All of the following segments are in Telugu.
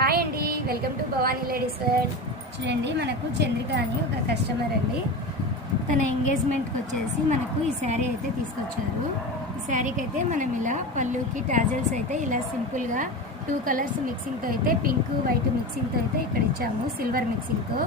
హాయ్ అండి, welcome to Bhavani ladies wear. చూడండి, మనకు చంద్రిక అని ఒక కస్టమర్ అండి. తన ఎంగేజ్మెంట్కి వచ్చేసి మనకు ఈ శారీ అయితే తీసుకొచ్చారు. ఈ శారీకి అయితే మనం ఇలా పళ్ళుకి టాజల్స్ అయితే ఇలా సింపుల్గా 2 కలర్స్ మిక్సింగ్తో అయితే పింక్ వైట్ మిక్సింగ్తో అయితే ఇక్కడ ఇచ్చాము, సిల్వర్ మిక్సింగ్తో.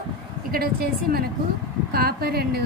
ఇక్కడ వచ్చేసి మనకు కాపర్ అండ్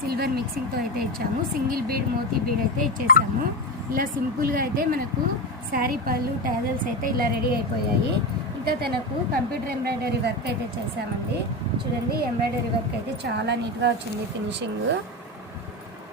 సిల్వర్ మిక్సింగ్తో అయితే ఇచ్చాము. సింగిల్ బీడ్ మోతీ బీడ్ అయితే ఇచ్చేసాము. ఇలా సింపుల్గా అయితే మనకు శారీ పళ్ళు టాజల్స్ అయితే ఇలా రెడీ అయిపోయాయి. ఇంకా తనకు కంప్యూటర్ ఎంబ్రాయిడరీ వర్క్ అయితే చేసామండి. చూడండి, ఎంబ్రాయిడరీ వర్క్ అయితే చాలా నీట్గా వచ్చింది ఫినిషింగ్.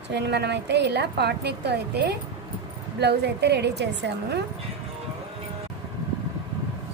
చూడండి, మనమైతే ఇలా పాట్ నెక్తో అయితే బ్లౌజ్ అయితే రెడీ చేసాము.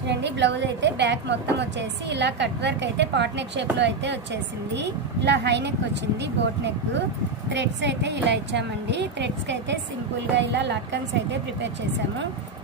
చూడండి, బ్లౌజ్ అయితే బ్యాక్ మొత్తం వచ్చేసి ఇలా కట్ వర్క్ అయితే పాట్ నెక్ షేప్లో అయితే వచ్చేసింది. ఇలా హై నెక్ వచ్చింది, బోట్ నెక్. థ్రెడ్స్ అయితే ఇలా ఇచ్చామండి. థ్రెడ్స్కి అయితే సింపుల్గా ఇలా లట్కన్స్ అయితే ప్రిపేర్ చేసాము.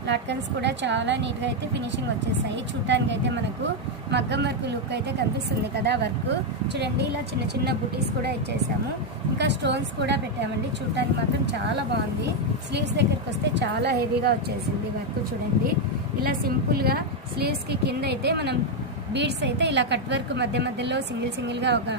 లట్కన్స్ కూడా చాలా నీట్గా అయితే ఫినిషింగ్ వచ్చేసాయి. చూడటానికి అయితే మనకు మగ్గం వర్క్ లుక్ అయితే కనిపిస్తుంది కదా వర్క్. చూడండి, ఇలా చిన్న చిన్న బుటీస్ కూడా ఇచ్చేసాము. ఇంకా స్టోన్స్ కూడా పెట్టామండి. చూడటానికి మాత్రం చాలా బాగుంది. స్లీవ్స్ దగ్గరికి వస్తే చాలా హెవీగా వచ్చేసింది వర్క్. చూడండి, ఇలా సింపుల్గా స్లీవ్స్కి కింద అయితే మనం బీడ్స్ అయితే ఇలా కట్ వర్క్ మధ్య మధ్యలో సింగిల్గా ఒక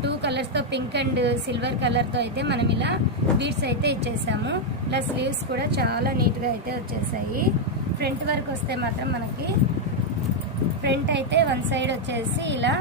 2 కలర్స్తో పింక్ అండ్ సిల్వర్ కలర్తో అయితే మనం ఇలా బీడ్స్ అయితే ఇచ్చేసాము. ఇలా స్లీవ్స్ కూడా చాలా నీట్గా అయితే వచ్చేసాయి. ఫ్రంట్ వర్క్ వస్తే మాత్రం మనకి ఫ్రంట్ అయితే 1 సైడ్ వచ్చేసి ఇలా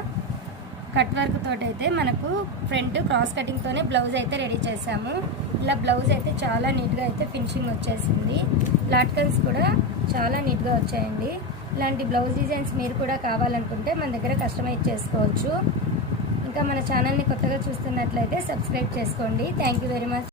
కట్ వర్క్ తోటి అయితే మనకు ఫ్రంట్ క్రాస్ కటింగ్తోనే బ్లౌజ్ అయితే రెడీ చేసాము. ఇలా బ్లౌజ్ అయితే చాలా నీట్గా అయితే ఫినిషింగ్ వచ్చేసింది. లాట్కన్స్ కూడా చాలా నీట్గా వచ్చాయండి. ఇలాంటి బ్లౌజ్ డిజైన్స్ మీరు కూడా కావాలనుకుంటే మన దగ్గర కస్టమైజ్ చేసుకోవచ్చు. ఇంకా మన ఛానల్ని కొత్తగా చూస్తున్నట్లయితే సబ్స్క్రైబ్ చేసుకోండి. Thank you very much.